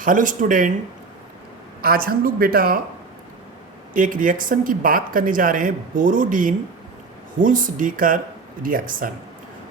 Hello student. आज हम लोग बेटा एक रिएक्शन की बात करने जा रहे हैं, बोरोडीन हुंसडीकर रिएक्शन।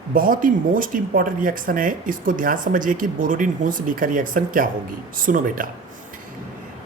बहुत ही मोस्ट इंपॉर्टेंट रिएक्शन है, इसको ध्यान समझिए कि बोरोडीन हुंसडीकर रिएक्शन क्या होगी। सुनो बेटा,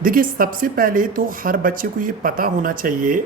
देखिए सबसे पहले तो हर बच्चे को ये पता होना चाहिए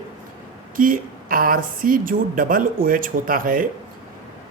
कि आरसी जो डबल ओ एच होता है,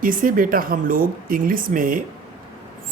इसे बेटा हम लोग इंग्लिश में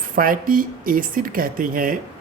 फैटी एसिड कहते हैं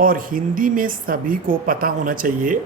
और हिंदी में सभी को पता होना चाहिए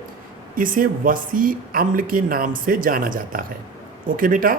इसे वसी अम्ल के नाम से जाना जाता है। ओके बेटा,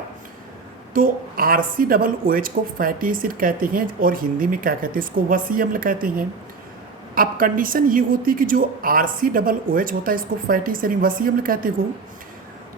तो R C double O H को फैटी एसिड कहते हैं और हिंदी में क्या कहते हैं, इसको वसी अम्ल कहते हैं। अब कंडीशन ये होती है कि जो R C double O H होता है इसको फैटी एसिड वसी अम्ल कहते हो,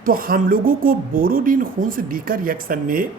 तो हम लोगों को बोरोडीन हुंसडीकर रिएक्शन में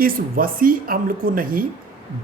इस वसी अम्ल को नहीं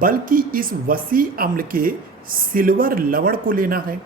बल्कि इस वसी अम्ल के सिल्वर लवण को लेना है।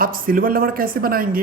अब सिल्वर लवण कैसे बनाएंगे,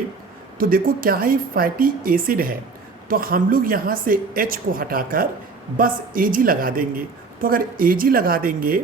तो देखो क्या है, फैटी एसिड है तो हम लोग यहाँ से H को हटाकर बस Ag लगा देंगे। तो अगर Ag लगा देंगे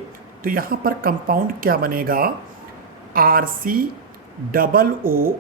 तो यहाँ पर कंपाउंड क्या बनेगा, RC डबल ओ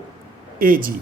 Ag।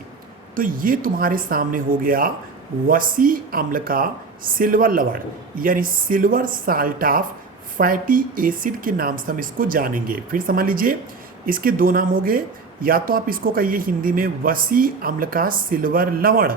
तो ये तुम्हारे सामने हो गया वसी अम्ल का सिल्वर लवण, यानी silver salt of fatty acid के नाम से हम इसको जानेंगे। फिर समझ लीजिए, इसके दो नाम हो गए, या तो आप इसको कहिए हिंदी में वसी अम्ल का सिल्वर लवण,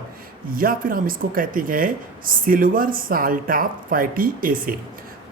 या फिर हम इसको कहते हैं silver salt of fatty acid.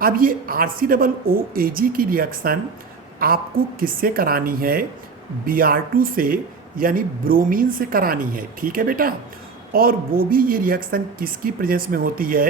अब ये RC की रिएक्शन आपको किससे करानी है, Br2 से यानी ब्रोमीन से करानी है। ठीक है बेटा, और वो भी ये रिएक्शन किसकी प्रेजेंस में होती है,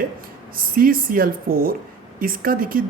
CCl4। इसका देखिए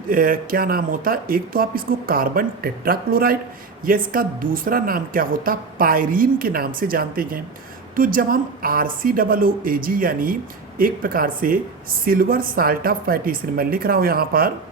क्या नाम होता है, एक तो आप इसको कार्बन टेट्राक्लोराइड या इसका दूसरा नाम क्या होता, पायरीन के नाम से जानते हैं। तो जब हम RCOOAg यानी एक प्रकार से silver salt of fatty acid, मैं लिख रहा हूँ यहाँ पर,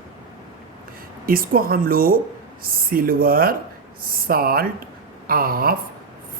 इसको हम लोग silver salt of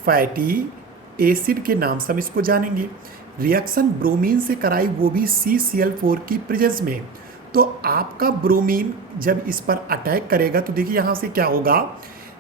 fatty acid के नाम से हम इसको जानेंगे। रिएक्शन ब्रोमीन से कराई, वो भी CCl4 की प्रेजेंस में। तो आपका ब्रोमीन जब इस पर अटैक करेगा तो देखिए यहाँ से क्या होगा,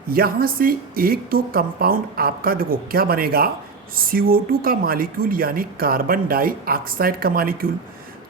यहाँ से एक तो कंपाउंड आपका देखो क्या बनेगा, CO2 का मॉलिक्यूल यानी कार्बन डाइऑक्साइड का मॉलिक्यूल।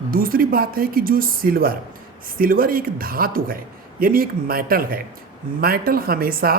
दूसरी बात है कि जो सिल्वर एक धातु है यानी एक मेटल है। मेटल हमेशा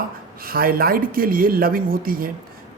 हाइलाइट के लिए लविंग होती है,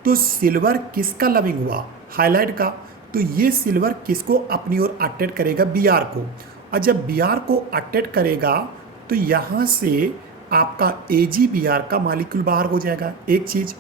तो सिल्वर किसका लविंग हुआ, हाइलाइट का। तो ये सिल्वर किसको अपनी ओर अट्रैक्ट करेगा, Br को, और जब Br को अट्रैक्ट करेगा तो यहाँ से आपका AgBr का मॉलिक्यूल बाहर हो जाएगा, एक चीज़।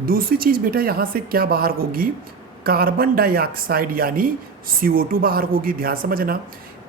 दूसरी चीज़ बेटा यहाँ से क्या बाहर होगी, कार्बन डाइऑक्साइड यानी CO2 बाहर होगी। ध्यान समझना,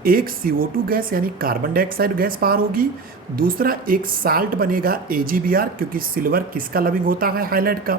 एक CO2 गैस यानी कार्बन डाइऑक्साइड गैस बाहर होगी, दूसरा एक साल्ट बनेगा AgBr, क्योंकि सिल्वर किसका लविंग होता है, हाइलाइट का।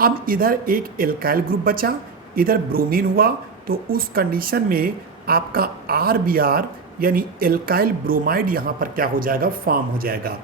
अब इधर एक एल्काइल ग्रुप बचा, इधर ब्रोमीन हुआ, तो उस कंडीशन में आपका RBr यानी एल्काइल ब्रोमाइड यहाँ पर क्या हो जाएगा, फॉर्म हो जाएगा।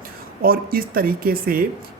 और इस तरीके से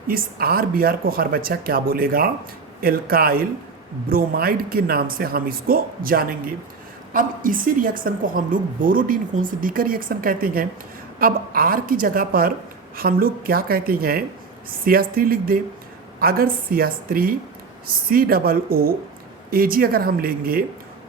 इस RBr को हर बच्चा क्या बोलेगा, एल्काइल ब्रोमाइड के नाम से हम इसको जानेंगे। अब इसी रिएक्शन को हम लोग बोरोडीन हुंसडीकर रिएक्शन कहते हैं। अब R की जगह पर हम लोग क्या कहते हैं, CH3 लिख दे। अगर CH3 COOAg अगर हम लेंगे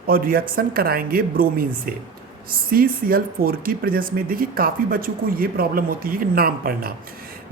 और रिएक्शन कराएंगे ब्रोमीन से CCl4 की प्रेजेंस में, देखिए काफ़ी बच्चों को ये प्रॉब्लम होती है कि नाम पढ़ना।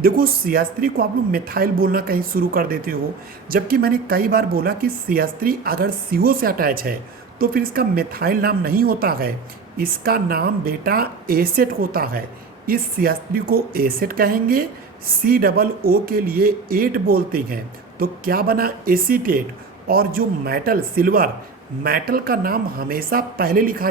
देखो CH3 को आप लोग मिथाइल बोलना कहीं शुरू कर देते हो, जबकि मैंने कई बार बोला कि CH3 अगर CO से अटैच है तो फिर इसका मिथाइल नाम नहीं होता है, इसका नाम बेटा एसेट होता है। इस CH3 को एसेट कहेंगे, COO के लिए 8 बोलते हैं, तो क्या बना, एसीटेट। और जो मेटल सिल्वर, मेटल का नाम हमेशा पहले लिखा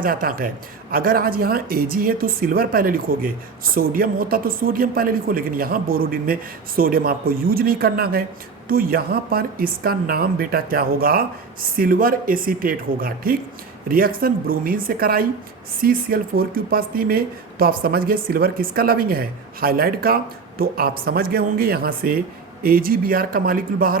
जाता है। अगर आज यहाँ Ag है तो सिल्वर पहले लिखोगे, सोडियम होता तो सोडियम पहले लिखो, लेकिन यहाँ बोरोडीन में सोडियम आपको यूज नहीं करना है, तो यहाँ पर इसका नाम बेटा क्या होगा, सिल्वर एसीटेट होगा। ठीक, रिएक्शन ब्रोमीन से कराई CCl4 की उपस्थिति में, तो आप समझ गए सिल्वर किसका लविंग है, हाइलाइट का। तो आप समझ गए होंगे यहाँ से AgBr का मॉलिक्यूल बाहर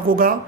होगा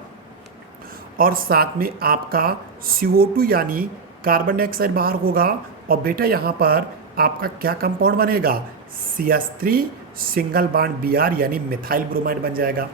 और साथ में आपका CO2 यानी कार्बन डाइऑक्साइड बाहर होगा, और बेटा यहाँ पर आपका क्या कंपाउंड बनेगा, CH3 सिंगल बॉन्ड Br यानी मिथाइल ब्रोमाइड बन जाएगा।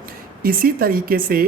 इसी तरीके से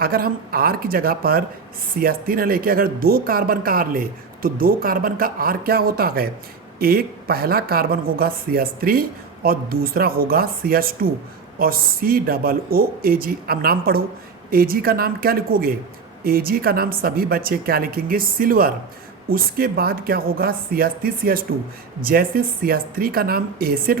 अगर हम R की जगह पर CH3 न लेके अगर 2 कार्बन का R ले तो 2 कार्बन का R क्या होता है, एक पहला कार्बन होगा CH3 और दूसरा होगा CH2 और COOAG। अब नाम पढ़ो, Ag का नाम क्या लिखोगे, Ag का नाम सभी बच्चे क्या लिखेंगे, सिल्वर। उसके बाद क्या होगा CH3 CH2, जैसे CH3 का नाम एसिड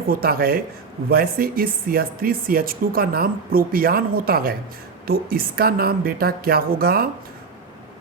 होता है वैसे इस CH3 CH2 का नाम प्रोपियान होता है, तो इसका नाम बेटा क्या होगा,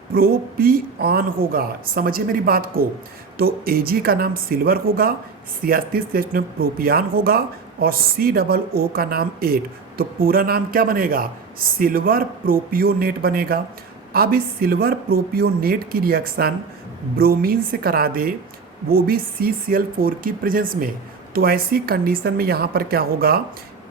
प्रोपिऑन होगा। समझिए मेरी बात को, तो Ag का नाम सिल्वर होगा, CH3 CH2 में प्रोपियान होगा और COO का नाम 8, तो पूरा नाम क्या बनेगा, सिल्वर प्रोपियोनेट बनेगा। अब इस सिल्वर प्रोपियोनेट की रिएक्शन ब्रोमीन से करा दे, वो भी CCl4 की प्रेजेंस में, तो ऐसी कंडीशन में यहाँ पर क्या होगा,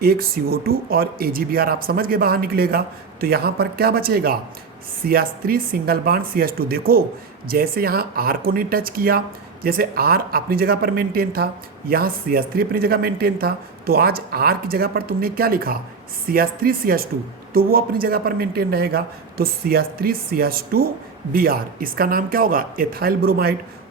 एक CO2 और AgBr आप समझ गए बाहर निकलेगा, तो यहाँ पर क्या बचेगा, CH3 सिंगल बॉन्ड CH2। देखो जैसे यहाँ R को नहीं टच किया, जैसे R अपनी जगह पर मेंटेन था, यहाँ CH3 अपनी जगह मेंटेन था, तो आज R की जगह पर तुमने क्या लिखा, CH3 CH2, तो वो अपनी जगह पर मेंटेन रहेगा, तो CH3 CH2Br, इसका नाम क्या होगा, एथाइल ब्रोमाइड।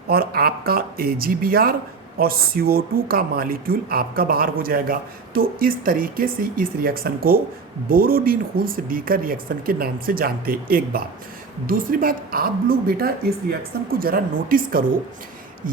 और आपका AgBr और CO2 का मॉलिक्यूल आपका बाहर हो जाएगा। तो इस तरीके से इस रिएक्शन को बोरोडीन हुन्स डीकर रिएक्शन के नाम से जानते हैं। एक बात, दूसरी बात, आप लोग बेटा इस रिएक्शन को जरा नोटिस करो,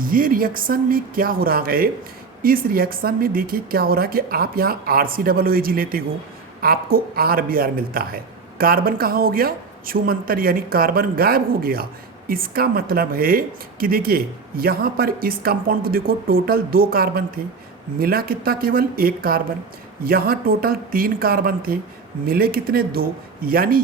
ये रिएक्शन में क्या हो रहा है, इस रिएक्शन में देखिए क्या हो रहा है कि आप यहाँ RCOOAG लेते हो, आपको RBr मिलता है, कार्बन कहाँ हो गया, छूमंतर, यानी कार्बन गायब हो गया। इसका मतलब है कि देखिए यहाँ पर इस कंपाउंड को देखो, टोटल 2 कार्बन थे, मिला कितना, केवल 1 कार्बन। यहाँ टोटल 3 कार्बन थे, मिले कितने, 2। यानी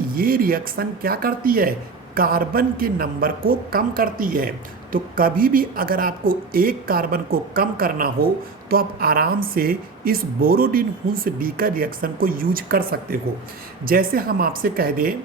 ये रिएक्शन क्या करती है, कार्बन के नंबर को कम करती है। तो कभी भी अगर आपको एक कार्बन को कम करना हो तो आप आराम से इस बोरोडीन हुन्स डीकर रिएक्शन को यूज कर सकते हो। जैसे हम आपसे कह दें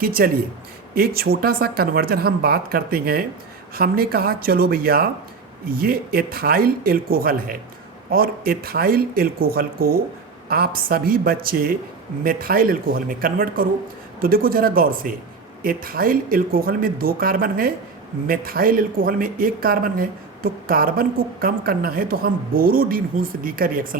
कि चलिए एक छोटा सा कन्वर्जन हम बात करते हैं, हमने कहा चलो भैया ये एथाइल एल्कोहल है और एथाइल एल्कोहल को आप सभी बच्चे मेथाइल एल्कोहल में कन्वर्ट करो। तो देखो जरा गौर से, एथाइल एल्कोहल में 2 कार्बन है, मेथाइल एल्कोहल में 1 कार्बन है, तो कार्बन को कम करना है तो हम बोरोडीन हुन्स डीकर रिएक्शन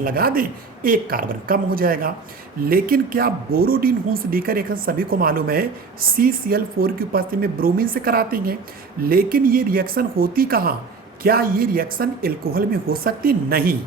लगा दें, 1 कार्बन कम हो जाएगा। लेकिन क्या बोरोडीन हुन्स डीकर रिएक्शन सभी को मालूम है CCl4 की उपस्थिति में ब्रोमीन से कराते हैं, लेकिन ये रिएक्शन होती कहाँ, क्या ये रिएक्शन एल्कोहल में हो सकती, नहीं,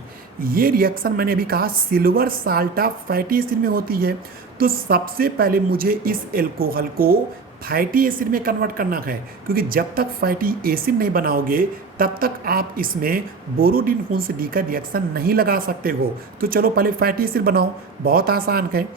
ये रिएक्शन मैंने अभी कहा silver salt of fatty acid में होती है। तो सबसे पहले मुझे इस एल्कोहल को फैटी एसिड में कन्वर्ट करना है, क्योंकि जब तक फैटी एसिड नहीं बनाओगे तब तक आप इसमें बोरोडीन हुन्स डीकर रिएक्शन नहीं लगा सकते हो। तो चलो पहले फैटी एसिड बनाओ, बहुत आसान है,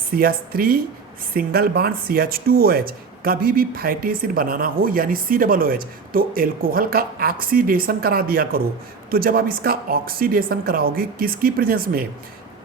CH3 सिंगल बॉन्ड CH2OH। कभी भी फैटी एसिड बनाना हो यानी COOH तो एल्कोहल का ऑक्सीडेशन करा दिया करो। तो जब आप इसका ऑक्सीडेशन कराओगे किसकी प्रेजेंस में,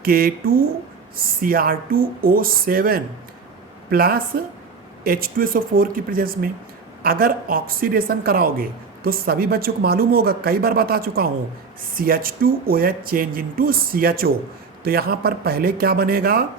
K2Cr2O7 प्लस H2SO4 की प्रेजेंस में, अगर ऑक्सीडेशन कराओगे तो सभी बच्चों को मालूम होगा, कई बार बता चुका हूँ, CH2OH चेंज इनटू CHO। तो यहाँ पर पहले क्या बनेगा,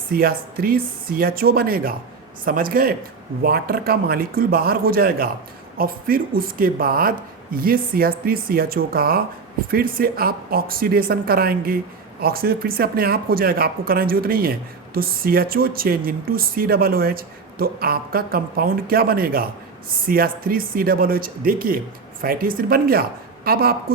CH3CHO बनेगा, समझ गए, वाटर का मॉलिक्यूल बाहर हो जाएगा और फिर उसके बाद ये CH3CHO का फिर से आप ऑक्सीडेशन कराएंगे, ऑक्सीजन फिर से अपने आप हो जाएगा, आपको कराने की जरूरत नहीं है। तो CHO चेंज इनटू COOH, तो आपका कंपाउंड क्या बनेगा, CH3COOH। देखिए फैटी एसिड बन गया। अब आपको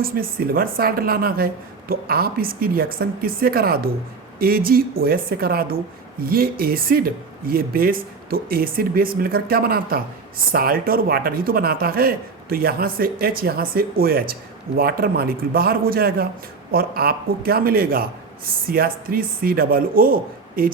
इसमें सिल्वर साल्ट लाना है, तो आप इसकी रिएक्शन किससे करा दो, AgOH से करा दो। ये एसिड ये बेस, तो एसिड बेस मिलकर क्या बनाता, साल्ट और वाटर ही तो बनाता है। तो यहाँ से H यहाँ से OH, वाटर मॉलिक्यूल बाहर हो जाएगा और आपको क्या मिलेगा, CH3COO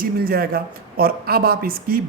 मिल जाएगा। और अब आप इसकी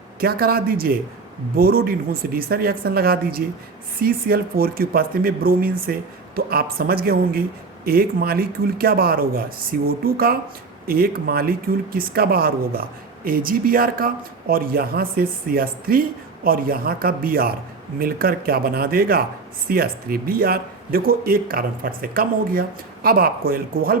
क्या करा दीजिए, बोरोडीन हुन्स डीकर रिएक्शन लगा दीजिए CCl4 की उपस्थिति में ब्रोमीन से। तो आप समझ गए होंगे एक मॉलिक्यूल क्या बाहर होगा, CO2 का, एक मॉलिक्यूल किसका बाहर होगा, AgBr का, और यहाँ से CH3 और यहाँ का Br मिलकर क्या बना देगा, CH3Br। देखो एक कार्बन फट से कम हो गया। अब आपको एल्कोहल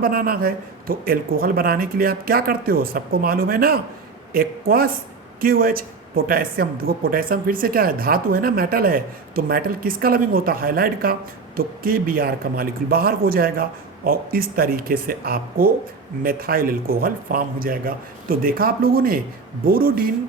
बनाना है, तो एल्कोहल बनाने के लिए आप क्या करते हो, सबको मालूम है ना, एक्वस KOH। पोटेशियम, देखो पोटेशियम फिर से क्या है, धातु है ना, मेटल है, तो मेटल किसका लविंग होता है, हाइलाइड का, तो KBr का मॉलिक्यूल बाहर हो जाएगा और इस तरीके से आपको मेथाइल अल्कोहल फॉर्म हो जाएगा। तो देखा आप लोगों ने, बोरोडीन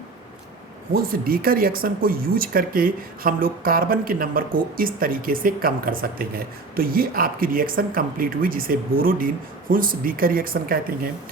हुंस डी का रिएक्शन को यूज करके हम लोग कार्बन के नंबर को इस तरीके से कम कर सकते हैं। तो ये आपकी रिएक्शन कंप्लीट हुई, जिसे बोरोडीन हुंस डी का रिएक्शन कहते हैं।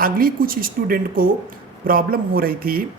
अगली कुछ स्टूडेंट को प्रॉब्लम हो रही थी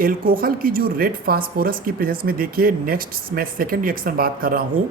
एल्कोहल की जो रेड फास्फोरस की प्रेजेंस में। देखिए नेक्स्ट मैं सेकेंड रिएक्शन बात कर रहा हूँ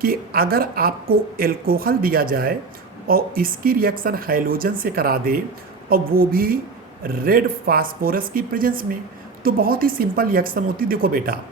कि अगर आपको एल्कोहल दिया जाए और इसकी रिएक्शन हाइलोजन से करा दे और वो भी रेड फास्फोरस की प्रेजेंस में, तो बहुत ही सिंपल रिएक्शन होती। देखो बेटा,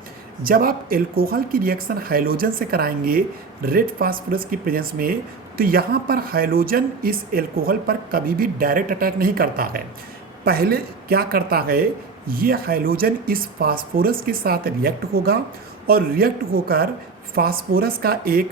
जब आप एल्कोहल की रिएक्शन हाइलोजन से कराएंगे रेड फास्फोरस की प्रेजेंस में, तो यहाँ पर हाइलोजन इस एल्कोहल पर कभी भी डायरेक्ट अटैक नहीं करता है। पहले क्या करता है, ये हाइलोजन इस फास्फोरस के साथ रिएक्ट होगा और रिएक्ट होकर फास्फोरस का एक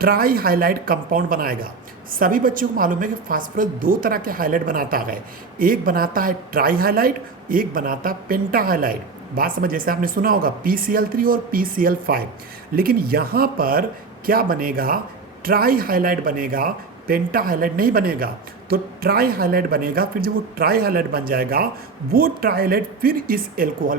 ट्राई हाइलाइट कंपाउंड बनाएगा। सभी बच्चों को मालूम है कि फास्फोरस दो तरह के हाइलाइट बनाता है, एक बनाता है ट्राई हाइलाइट, एक बनाता है पेंटा हाइलाइट। बात समझ, जैसे आपने सुना होगा PCl3 और PCl5, लेकिन यहाँ पर क्या बनेगा, ट्राई हाइलाइट बनेगा, पेंटा हाइलाइट नहीं बनेगा। तो ट्राई हाइलाइट बनेगा, फिर जब वो ट्राई हाइलाइट बन जाएगा, वो ट्राई हाइलाइट फिर इस एल्कोहल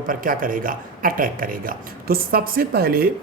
पर क्या करेगा, अटैक करेगा। तो सबसे पहले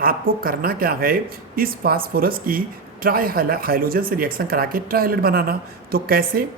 आपको करना क्या है, इस फास्फोरस की ट्राई हाइलोजन से रिएक्शन करा के ट्राई हाइलाइट बनाना। तो कैसे,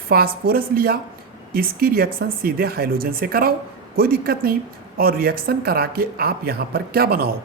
फास्फोरस लिया, इसकी रिएक्शन सीधे हाइलोजन से कराओ, कोई दिक्कत नहीं, और रिएक्शन करा के आप यहाँ पर क्या बनाओ,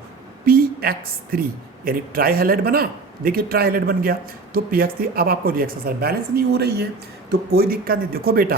PX3 यानी ट्राई हाइलाइट बना। देखिए ट्राई हाइलाइट बन गया, तो PX3। अब आपको रिएक्शन सर बैलेंस नहीं हो रही है, तो कोई दिक्कत नहीं। देखो बेटा,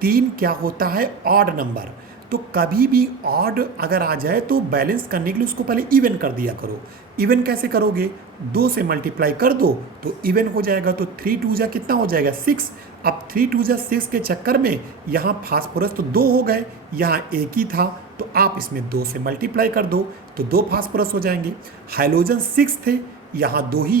3 क्या होता है, ऑड नंबर, तो कभी भी ऑड अगर आ जाए तो बैलेंस करने के लिए उसको पहले इवन कर दिया करो। इवन कैसे करोगे, 2 से मल्टीप्लाई कर दो तो इवन हो जाएगा। तो 3 2 जा कितना हो जाएगा, 6। अब 3 2 जा 6 के चक्कर में यहाँ फास्फोरस तो 2 हो गए, यहाँ एक ही था, तो आप इसमें 2 से मल्टीप्लाई कर दो तो 2 फास्फोरस हो जाएंगे। हाइलोजन 6 थे, यहाँ 2 ही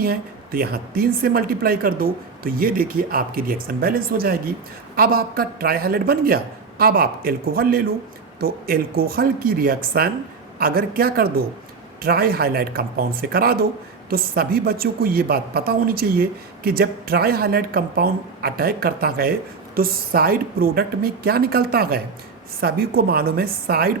हैं, तो यहाँ 3 से मल्टीप्लाई कर दो, तो ये देखिए आपकी रिएक्शन बैलेंस हो जाएगी। अब आपका ट्राई हाइलाइट बन गया। अब आप एल्कोहल ले लो, तो एल्कोहल की रिएक्शन अगर क्या कर दो, ट्राई हाइलाइट कंपाउंड से करा दो। तो सभी बच्चों को ये बात पता होनी चाहिए कि जब ट्राई हाइलाइट कंपाउंड अटैक करता है तो साइड प्रोडक्ट में क्या निकलता है, सभी को मालूम है, साइड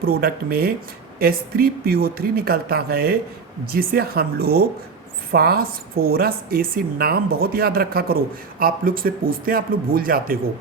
प्रोडक्ट में H3PO3 निकलता है, जिसे हम लोग फास्फोरस एसिड, नाम बहुत याद रखा करो, आप लोग से पूछते हैं आप लोग भूल जाते हो।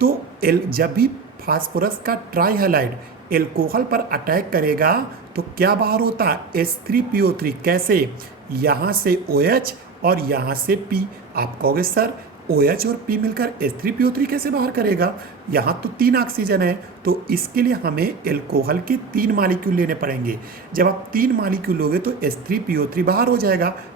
तो जब भी फास्फोरस का ट्राई हाइलाइट एल्कोहल पर अटैक करेगा तो क्या बाहर होता है, H3PO3। कैसे, यहाँ से OH और यहाँ से P। आप कहोगे सर OH और P मिलकर H3PO3 कैसे बाहर करेगा, यहाँ तो 3 ऑक्सीजन है, तो इसके लिए हमें एल्कोहल के 3 मॉलिक्यूल लेने पड़ेंगे। जब आप 3 मॉलिक्यूल लोगे तो H3PO3 बाहर हो जाएगा।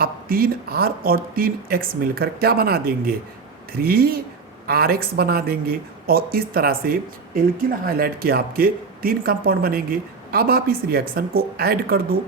अब 3R और 3X मिलकर क्या बना देंगे, 3RX बना देंगे, और इस तरह से एल्किल हाइलाइट के आपके 3 कंपाउंड बनेंगे। अब आप इस रिएक्शन को ऐड कर दो,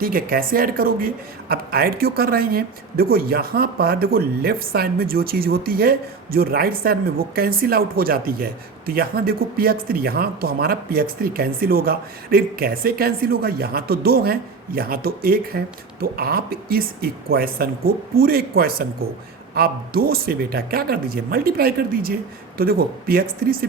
ठीक है। कैसे ऐड करोगे, अब ऐड क्यों कर रहे हैं, देखो यहाँ पर देखो लेफ्ट साइड में जो चीज़ होती है, जो राइट साइड में वो कैंसिल आउट हो जाती है। तो यहाँ देखो PX3, यहाँ तो हमारा PX3 कैंसिल होगा, लेकिन कैसे कैंसिल होगा, यहाँ तो 2 हैं, यहाँ तो 1 है। तो आप इस इक्वेशन को, पूरे इक्वेशन को आप 2 से बेटा क्या कर दीजिए, मल्टीप्लाई कर दीजिए। तो देखो PX3 से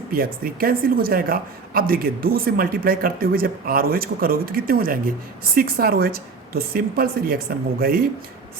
PX3 कैंसिल हो जाएगा। अब देखिए 2 से मल्टीप्लाई करते हुए जब ROH को करोगे तो कितने हो जाएंगे, 6 ROH। तो सिंपल से रिएक्शन हो गई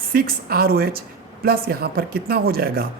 6 ROH प्लस यहाँ पर कितना हो जाएगा,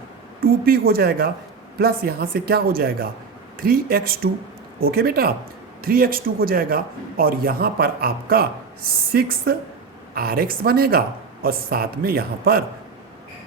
2P हो जाएगा, प्लस यहाँ से क्या हो जाएगा, 3X2। ओके बेटा, 3X2 हो जाएगा, और यहाँ पर आपका 6RX बनेगा, और साथ में यहाँ पर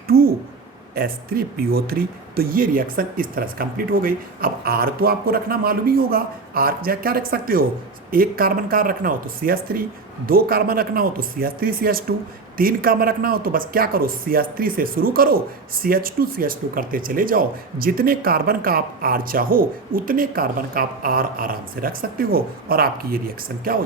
2H3PO3। तो ये रिएक्शन इस तरह से कंप्लीट हो गई। अब R तो आपको रखना मालूम ही होगा, R की जगह क्या रख सकते हो, 1 कार्बन का रखना हो तो CH3, 2 कार्बन रखना हो तो CH3CH2, 3 कार्बन रखना हो तो बस क्या करो, CH3 से शुरू करो, CH2 करते चले जाओ। जितने कार्बन का आप R चाहो उतने कार्बन का आप R आराम से रख सकते हो, और आपकी ये रिएक्शन क्या हो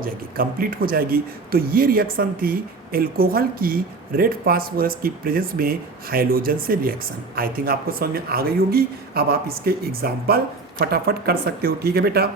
जाएगी, कंप्लीट हो जाएगी। तो ये रिएक्शन थी एल्कोहल की रेड फास्फोरस की प्रेजेंस में हाइलोजन से रिएक्शन। आई थिंक आपको समझ में आ गई होगी। अब आप इसके एग्जाम्पल फटाफट कर सकते हो, ठीक है बेटा।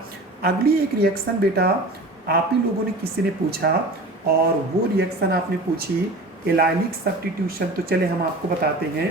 अगली एक रिएक्शन बेटा आप ही लोगों ने किसी ने पूछा, और वो रिएक्शन आपने पूछी एलाइलिक सब्स्टिट्यूशन। तो चले हम आपको बताते हैं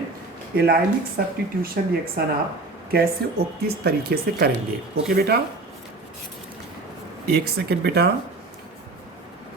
एलाइलिक सब्स्टिट्यूशन रिएक्शन आप कैसे और किस तरीके से करेंगे। ओके बेटा, एक सेकेंड बेटा।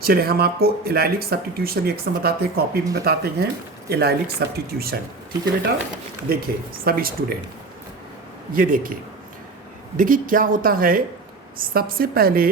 चले हम आपको एलाइलिक सब्स्टिट्यूशन रिएक्शन बताते हैं, कॉपी में बताते हैं एलाइलिक सब्स्टिट्यूशन। ठीक है बेटा, देखिए सब स्टूडेंट ये देखिए क्या होता है। सबसे पहले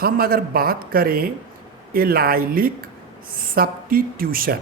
हम अगर बात करें एलाइलिक सब्स्टिट्यूशन,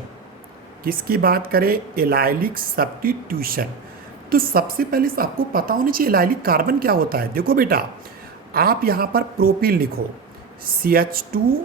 किसकी बात करें, एलाइलिक सब्स्टिट्यूशन, तो सबसे पहले आपको पता होनी चाहिए एलाइलिक कार्बन क्या होता है। देखो बेटा, आप यहाँ पर प्रोपिल लिखो, CH2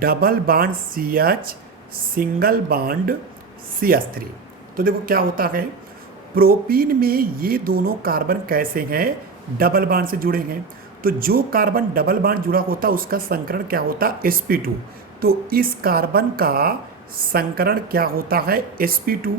डबल बाड CH सिंगल बाड CH3। तो देखो क्या होता है, प्रोपीन में ये दोनों कार्बन कैसे हैं, डबल बाड से जुड़े हैं। तो जो कार्बन डबल बाड जुड़ा होता है उसका संकरण क्या होता है, sp2। तो इस कार्बन का संकरण क्या होता है, sp2।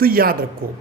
तो याद रखो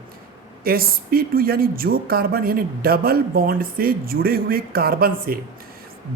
sp2 यानी जो कार्बन यानी डबल बॉन्ड से जुड़े हुए कार्बन से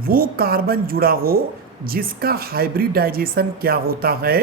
वो कार्बन जुड़ा हो जिसका हाइब्रिडाइजेशन क्या होता है,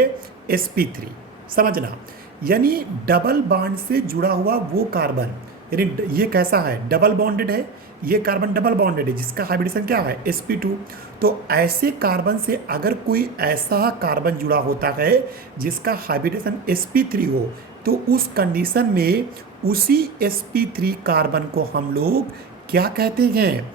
sp3। समझना, यानी डबल बॉन्ड से जुड़ा हुआ वो कार्बन, यानी ये कैसा है, डबल बॉन्डेड है, ये कार्बन डबल बॉन्डेड है जिसका हाइब्रिडेशन क्या है, sp2। तो ऐसे कार्बन से अगर कोई ऐसा कार्बन जुड़ा होता है जिसका हाइब्रिडेशन sp3 हो, तो उस कंडीशन में उसी sp3 कार्बन को हम लोग क्या कहते हैं,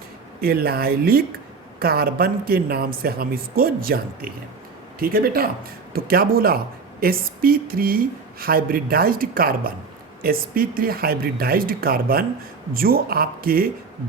एलाइलिक कार्बन के नाम से हम इसको जानते हैं। ठीक है बेटा, तो क्या बोला, sp3 hybridised carbon, sp3 hybridised carbon जो आपके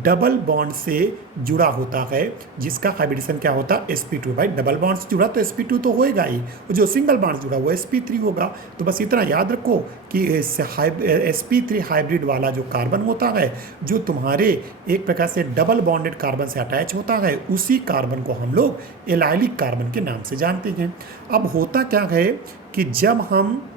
डबल बॉन्ड से जुड़ा होता है जिसका हाइब्रिडेशन क्या होता है, sp2। भाई डबल बॉन्ड से जुड़ा तो sp2 तो होएगा ही, जो सिंगल बॉन्ड से जुड़ा वो sp3 होगा। तो बस इतना याद रखो कि sp3 हाइब्रिड वाला जो कार्बन होता है जो तुम्हारे एक प्रकार से डबल बॉन्डेड कार्बन से अटैच होता है, उसी कार्बन को हम लोग एलाइलिक कार्बन के नाम से जानते हैं। अब होता क्या है कि जब हम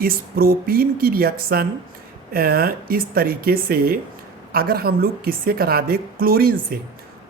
इस प्रोपीन की रिएक्शन इस तरीके से अगर हम लोग किससे करा दे, क्लोरीन से,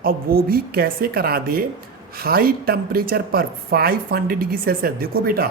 और वो भी कैसे करा दे, हाई टेम्परेचर पर 500 डिग्री सेल्सियस। देखो बेटा,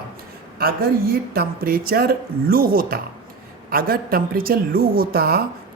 अगर ये टेम्परेचर लो होता, अगर टेम्परेचर लो होता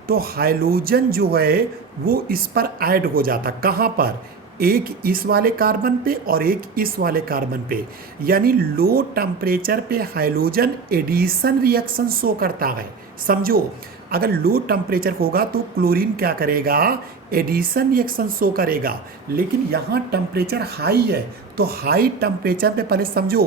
तो हाइड्रोजन जो है वो इस पर ऐड हो जाता, कहाँ पर, एक इस वाले कार्बन पे और एक इस वाले कार्बन पे, यानी लो टेम्परेचर पे हाइड्रोजन एडिशन रिएक्शन शो करता है। समझो, अगर लो टेम्परेचर होगा तो क्लोरीन क्या करेगा, एडिशन रिएक्शन शो करेगा, लेकिन यहाँ टेम्परेचर हाई है तो हाई टेम्परेचर पे पहले समझो,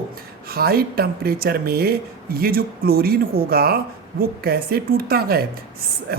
हाई टेम्परेचर में ये जो क्लोरीन होगा वो कैसे टूटता है,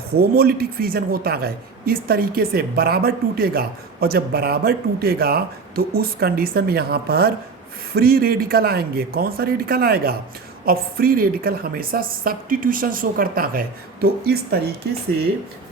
होमोलिटिक फ्यूजन होता है, इस तरीके से बराबर टूटेगा, और जब बराबर टूटेगा तो उस कंडीशन में यहाँ पर फ्री रेडिकल आएंगे। कौन सा रेडिकल आएगा, और फ्री रेडिकल हमेशा सब्स्टिट्यूशन शो करता है। तो इस तरीके से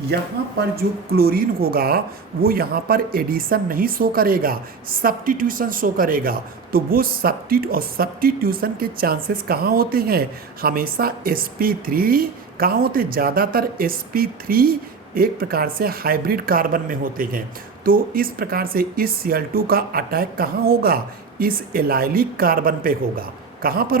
यहाँ पर जो क्लोरीन होगा वो यहाँ पर एडिशन नहीं शो करेगा, सब्स्टिट्यूशन शो करेगा। तो वो सब्स्टिट्यूशन के चांसेस कहाँ होते हैं, हमेशा sp3 कहाँ होते, ज़्यादातर sp3 एक प्रकार से हाइब्रिड कार्बन में होते हैं। तो इस प्रकार से इस Cl2 का अटैक कहाँ होगा, इस एलाइलिक कार्बन पे होगा। कहाँ पर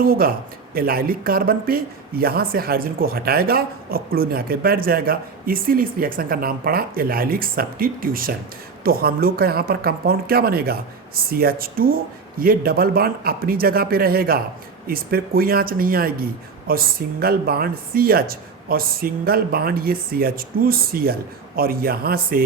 होगा, एलाइलिक कार्बन पे। यहाँ से हाइड्रोजन को हटाएगा और क्लोरीन आके बैठ जाएगा, इसीलिए इस रिएक्शन का नाम पड़ा एलाइलिक सब्स्टिट्यूशन। तो हम लोग का यहाँ पर कंपाउंड क्या बनेगा, CH2, ये डबल बॉन्ड अपनी जगह पे रहेगा, इस पर कोई आंच नहीं आएगी, और सिंगल बॉन्ड CH, और सिंगल बॉन्ड ये CH2Cl, और यहाँ से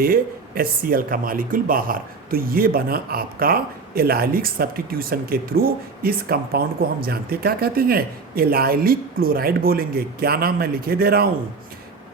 HCl का मॉलिक्यूल बाहर। तो ये बना आपका एलाइलिक सब्स्टिट्यूशन के थ्रू। इस कंपाउंड को हम जानते क्या कहते हैं, एलाइलिक क्लोराइड बोलेंगे। क्या नाम मैं लिखे दे रहा हूँ,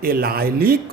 एलाइलिक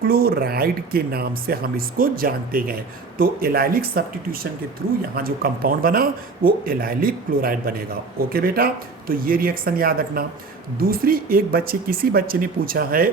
क्लोराइड के नाम से हम इसको जानते हैं। तो एलाइलिक सब्स्टिट्यूशन के थ्रू यहाँ जो कंपाउंड बना वो एलाइलिक क्लोराइड बनेगा। ओके बेटा, तो ये रिएक्शन याद रखना। दूसरी, एक बच्चे किसी बच्चे ने पूछा है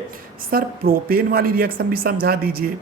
सर प्रोपेन वाली रिएक्शन भी समझा दीजिए।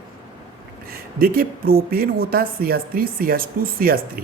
देखिए, प्रोपेन होता है CH3 CH2 CH3,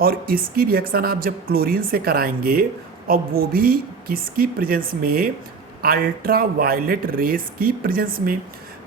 और इसकी रिएक्शन आप जब क्लोरीन से कराएंगे, और वो भी किसकी प्रेजेंस में, अल्ट्रा वायलेट रेस की प्रेजेंस में।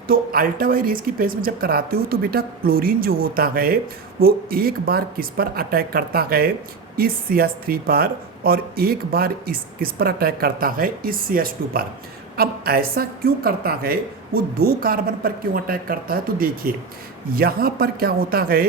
तो अल्ट्रावायलेट की प्रेजेंस में जब कराते हो तो बेटा क्लोरीन जो होता है वो एक बार किस पर अटैक करता है, इस CH3 पर, और एक बार इस किस पर अटैक करता है, इस CH2 पर। अब ऐसा क्यों करता है, वो 2 कार्बन पर क्यों अटैक करता है, तो देखिए यहाँ पर क्या होता है,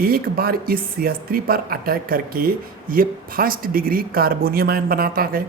एक बार इस CH3 पर अटैक करके ये फर्स्ट डिग्री कार्बोनियम आयन बनाता है,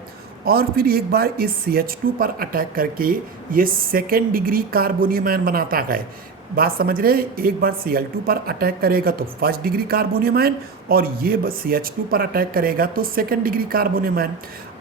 और फिर एक बार इस CH2 पर अटैक करके ये सेकेंड डिग्री कार्बोनियम आयन बनाता है। बात समझ रहे हैं, एक बार Cl2 पर अटैक करेगा तो फर्स्ट डिग्री कार्बोनियम आयन, और ये CH2 पर अटैक करेगा तो सेकेंड डिग्री कार्बोनियम आयन।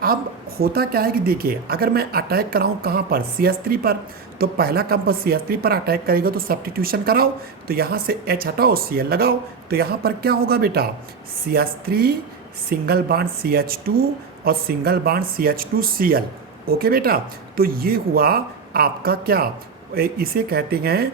अब होता क्या है कि देखिए, अगर मैं अटैक कराऊं कहाँ पर, CH3 पर, तो पहला कंपाउंड CH3 पर अटैक करेगा तो सब्स्टिट्यूशन कराओ, तो यहाँ से H हटाओ, Cl लगाओ, तो यहाँ पर क्या होगा बेटा, CH3 सिंगल बॉन्ड CH2 और सिंगल बॉन्ड CH2Cl। ओके बेटा, तो ये हुआ आपका क्या, इसे कहते हैं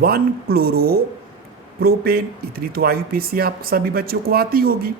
1 क्लोरो प्रोपेन। इतनी तो IUPAC आप सभी बच्चों को आती होगी।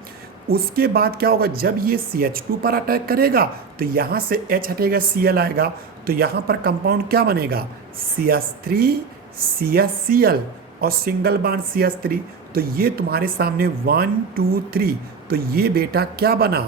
उसके बाद क्या होगा, जब ये CH2 पर अटैक करेगा तो यहाँ से H हटेगा, Cl आएगा, तो यहाँ पर कंपाउंड क्या बनेगा, CH3 CHCl और सिंगल बॉन्ड CH3। तो ये तुम्हारे सामने 1 2 3, तो ये बेटा क्या बना,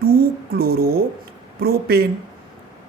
2 क्लोरो प्रोपेन,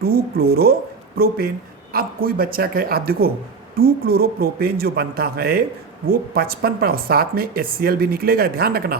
2 क्लोरो प्रोपेन। अब कोई बच्चा कहे, आप देखो 2 क्लोरो प्रोपेन जो बनता है वो 55 पर, साथ में HCl भी निकलेगा, ध्यान रखना।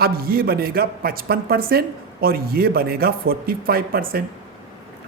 अब ये बनेगा 55% और ये बनेगा 45%।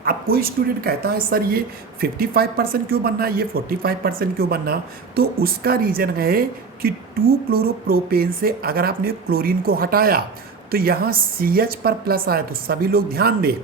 अब कोई स्टूडेंट कहता है सर ये 55% क्यों बनना, ये 45% क्यों बनना, तो उसका रीज़न है कि 2 क्लोरोप्रोपेन से अगर आपने क्लोरीन को हटाया तो यहाँ CH पर प्लस आया, तो सभी लोग ध्यान दें।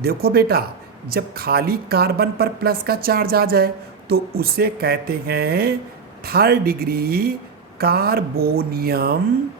देखो बेटा, जब खाली कार्बन पर प्लस का चार्ज आ जाए तो उसे कहते हैं थर्ड डिग्री कार्बोनियम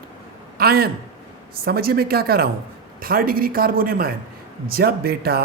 आयन। समझिए मैं क्या कर रहा हूँ, थर्ड डिग्री कार्बोनियम आयन। जब बेटा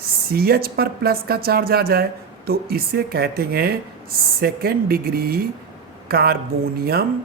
CH पर प्लस का चार्ज आ जाए तो इसे कहते हैं सेकेंड डिग्री कार्बोनियम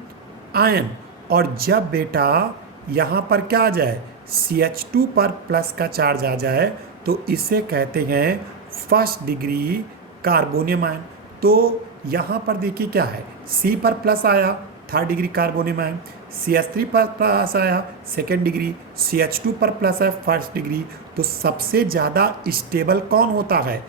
आयन, और जब बेटा यहाँ पर क्या आ जाए, CH2 पर प्लस का चार्ज आ जाए तो इसे कहते हैं फर्स्ट डिग्री कार्बोनियम आयन। तो यहाँ पर देखिए क्या है, C पर प्लस आया third degree carbonium ion, CH3 पर प्लस आया सेकेंड डिग्री, CH2 पर प्लस आया फर्स्ट डिग्री। तो सबसे ज़्यादा स्टेबल कौन होता है,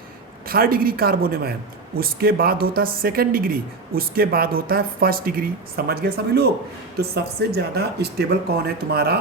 थर्ड डिग्री कार्बोनियम आयन, उसके बाद होता है सेकेंड डिग्री, उसके बाद होता है फर्स्ट डिग्री। समझ गए सभी लोग, तो सबसे ज़्यादा स्टेबल कौन है तुम्हारा,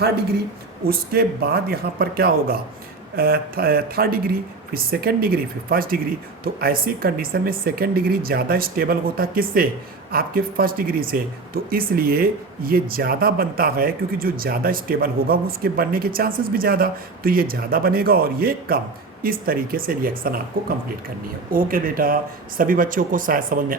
थर्ड डिग्री। उसके बाद यहाँ पर क्या होगा, थर्ड डिग्री, फिर सेकेंड डिग्री, फिर फर्स्ट डिग्री। तो ऐसी कंडीशन में सेकेंड डिग्री ज़्यादा स्टेबल होता किससे, आपके फर्स्ट डिग्री से। तो इसलिए ये ज़्यादा बनता है, क्योंकि जो ज़्यादा स्टेबल होगा उसके बनने के चांसेस भी ज़्यादा, तो ये ज़्यादा बनेगा और ये कम। इस तरीके से रिएक्शन आपको कंप्लीट करनी है। ओके बेटा, सभी बच्चों को शायद समझ में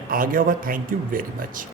आ गया होगा। Thank you very much.